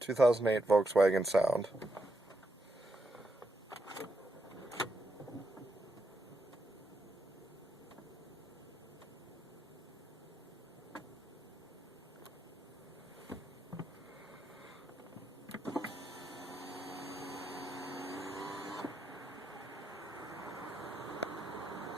2008 Volkswagen Sound.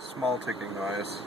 Small ticking noise.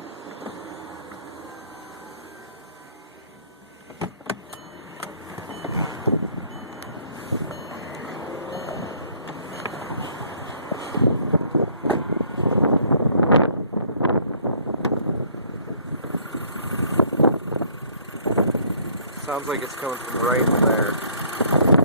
Sounds like it's coming from right in there.